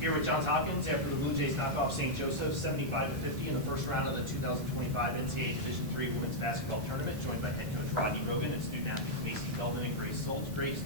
Here with Johns Hopkins after the Blue Jays knock off St. Joseph's 75-50 in the first round of the 2025 NCAA Division III Women's Basketball Tournament, joined by head coach Rodney Rogan and student athletes Macy Feldman and Grace Soltz. Grace,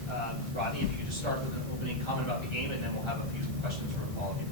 Rodney, if you could just start with an opening comment about the game, and then we'll have a few questions from all of you.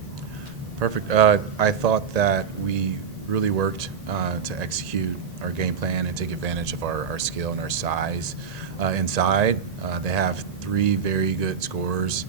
Perfect. I thought that we really worked to execute our game plan and take advantage of our skill and our size inside. They have three very good scorers,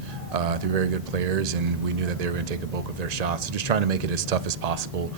three very good players, and we knew that they were going to take the bulk of their shots. So just trying to make it as tough as possible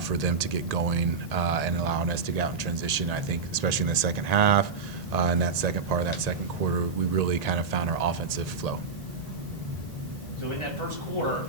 for them to get going and allowing us to get out in transition. I think especially in the second half, in that second part of that second quarter, we really kind of found our offensive flow. So in that first quarter,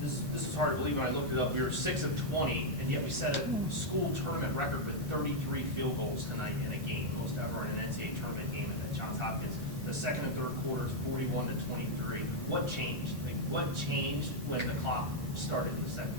this is hard to believe when I looked it up. We were 6 of 20, and yet we set a school tournament record with 33 field goals tonight in a game, most ever in an NCAA tournament game at Johns Hopkins. The second and third quarters, 41-23. What changed? What changed when the clock started in the second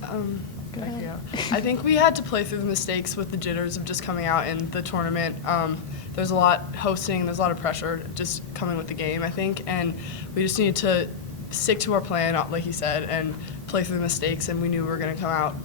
quarter? Go ahead. Yeah. I think we had to play through the mistakes with the jitters of just coming out in the tournament. There's a lot hosting, there's a lot of pressure just coming with the game, I think, and we just needed to stick to our plan, like you said, and play through the mistakes, and we knew we were going to come out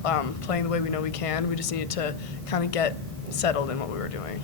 playing the way we know we can. We just needed to kind of get settled in what we were doing.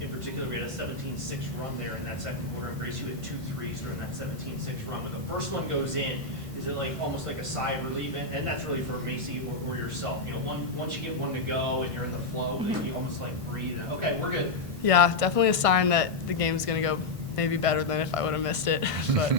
In particular, we had a 17-6 run there in that second quarter, and Grace, you had 2 threes during that 17-6 run. When the first one goes in, is it like almost like a sigh of relief? And that's really for Macy or yourself. You know, once you get one to go and you're in the flow, then you almost like breathe. And, okay, we're good. Yeah, definitely a sign that the game's going to go maybe better than if I would have missed it. But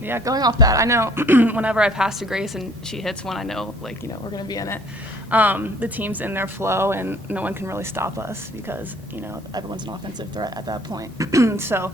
yeah, going off that, I know whenever I pass to Grace and she hits one, I know, like, you know, we're going to be in it. The team's in their flow, and no one can really stop us because, you know, everyone's an offensive threat at that point. So,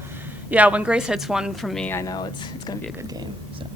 yeah, when Grace hits one from me, I know it's going to be a good game. So,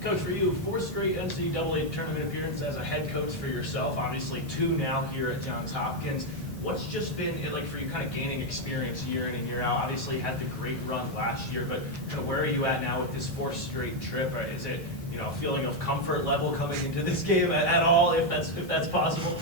Coach, for you, 4th straight NCAA tournament appearance as a head coach for yourself, obviously 2 now here at Johns Hopkins. What's just been it like for you kind of gaining experience year in and year out? Obviously had the great run last year, but kind of where are you at now with this 4th straight trip? Is it, you know, a feeling of comfort level coming into this game at all, if that's possible?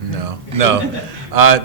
No. I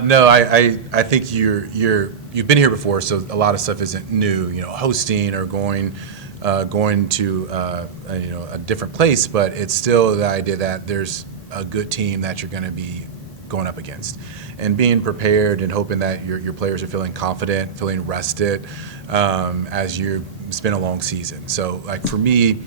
think you've been here before, so a lot of stuff isn't new. You know, hosting or going to a different place, but it's still the idea that there's a good team that you're going to be going up against, and being prepared and hoping that your players are feeling confident, feeling rested as you spend a long season. So, like for me,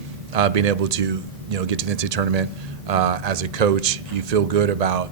being able to get to the NCAA tournament as a coach, you feel good about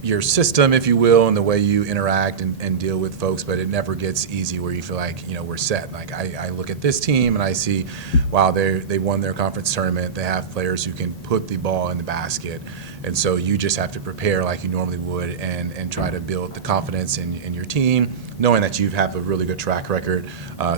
your system, if you will, and the way you interact and deal with folks, but it never gets easy where you feel like, we're set. Like I look at this team and I see, wow, they won their conference tournament. They have players who can put the ball in the basket. And so you just have to prepare like you normally would and try to build the confidence in your team, knowing that you have a really good track record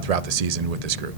throughout the season with this group.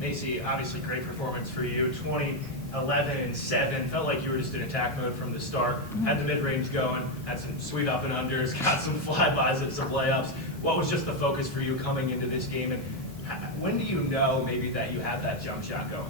Macy, obviously great performance for you. 20, 11, and 7. Felt like you were just in attack mode from the start. Had the mid-range going, had some sweet up and unders, got some flybys and some layups. What was just the focus for you coming into this game, and when do you know maybe that you have that jump shot going?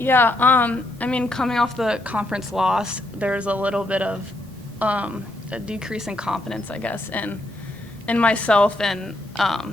yeah, I mean, coming off the conference loss, there's a little bit of a decrease in confidence, I guess, in myself, and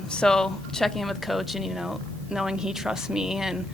so checking in with Coach and, knowing he trusts me and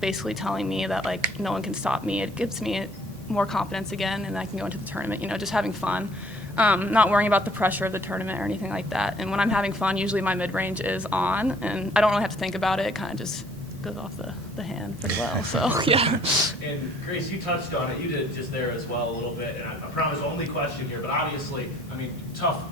basically telling me that, like, no one can stop me, it gives me more confidence again, and I can go into the tournament, just having fun, not worrying about the pressure of the tournament or anything like that. And when I'm having fun, usually my mid-range is on, and I don't really have to think about it. It kind of just goes off the hand pretty well, so, yeah. And Grace, you touched on it. You did just there as well a little bit, and I promise only question here, but obviously, I mean, tough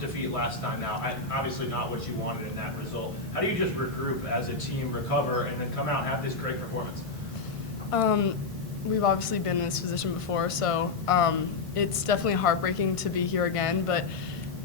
defeat last time now. Obviously not what you wanted in that result. How do you just regroup as a team, recover, and then come out and have this great performance? We've obviously been in this position before, so it's definitely heartbreaking to be here again, but,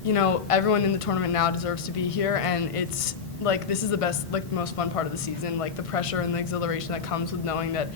everyone in the tournament now deserves to be here, and it's like, this is the best, like, most fun part of the season, like the pressure and the exhilaration that comes with knowing that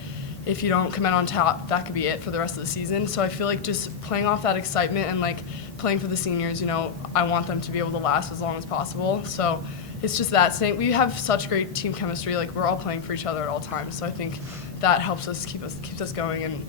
if you don't come out on top, that could be it for the rest of the season. So I feel like just playing off that excitement and, like, playing for the seniors, I want them to be able to last as long as possible. So it's just that saying, we have such great team chemistry, like, we're all playing for each other at all times. So I think that helps us keeps us going and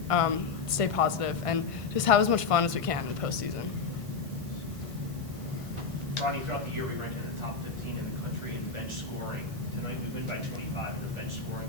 stay positive and just have as much fun as we can in the postseason. Ronnie, throughout the year we ranked in the top 15 in the country in bench scoring. Tonight we win by 25 in the bench scoring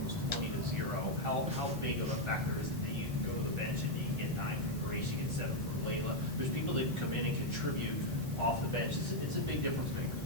big of a factor is it that you go to the bench and you get 9 from Grace, you get 7 from Layla. There's people that can come in and contribute off the bench. It's a big difference maker.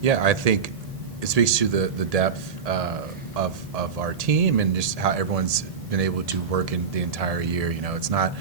Yeah, I think it speaks to the depth of our team and just how everyone's been able to work in the entire year. You know, it's not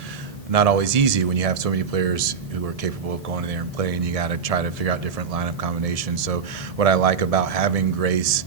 always easy when you have so many players who are capable of going in there and playing. You got to try to figure out different lineup combinations. So what I like about having Grace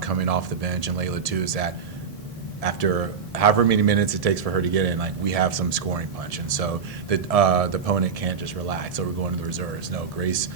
coming off the bench and Layla too is that after however many minutes it takes for her to get in, like we have some scoring punch, and so the opponent can't just relax. So we're going to the reserves. No, Grace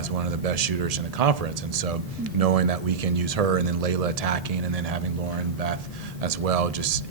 is one of the best shooters in the conference, and so knowing that we can use her and then Layla attacking, and then having Lauren, Beth as well, just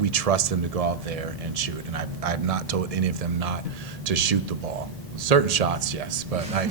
we trust them to go out there and shoot. And I've not told any of them not to shoot the ball. Certain shots, yes, but like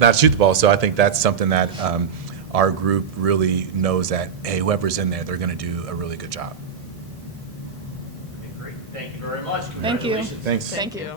not shoot the ball. So I think that's something that our group really knows that, hey, whoever's in there, they're going to do a really good job. Okay, great. Thank you very much. Thank you. Congratulations. Thanks. Thank you.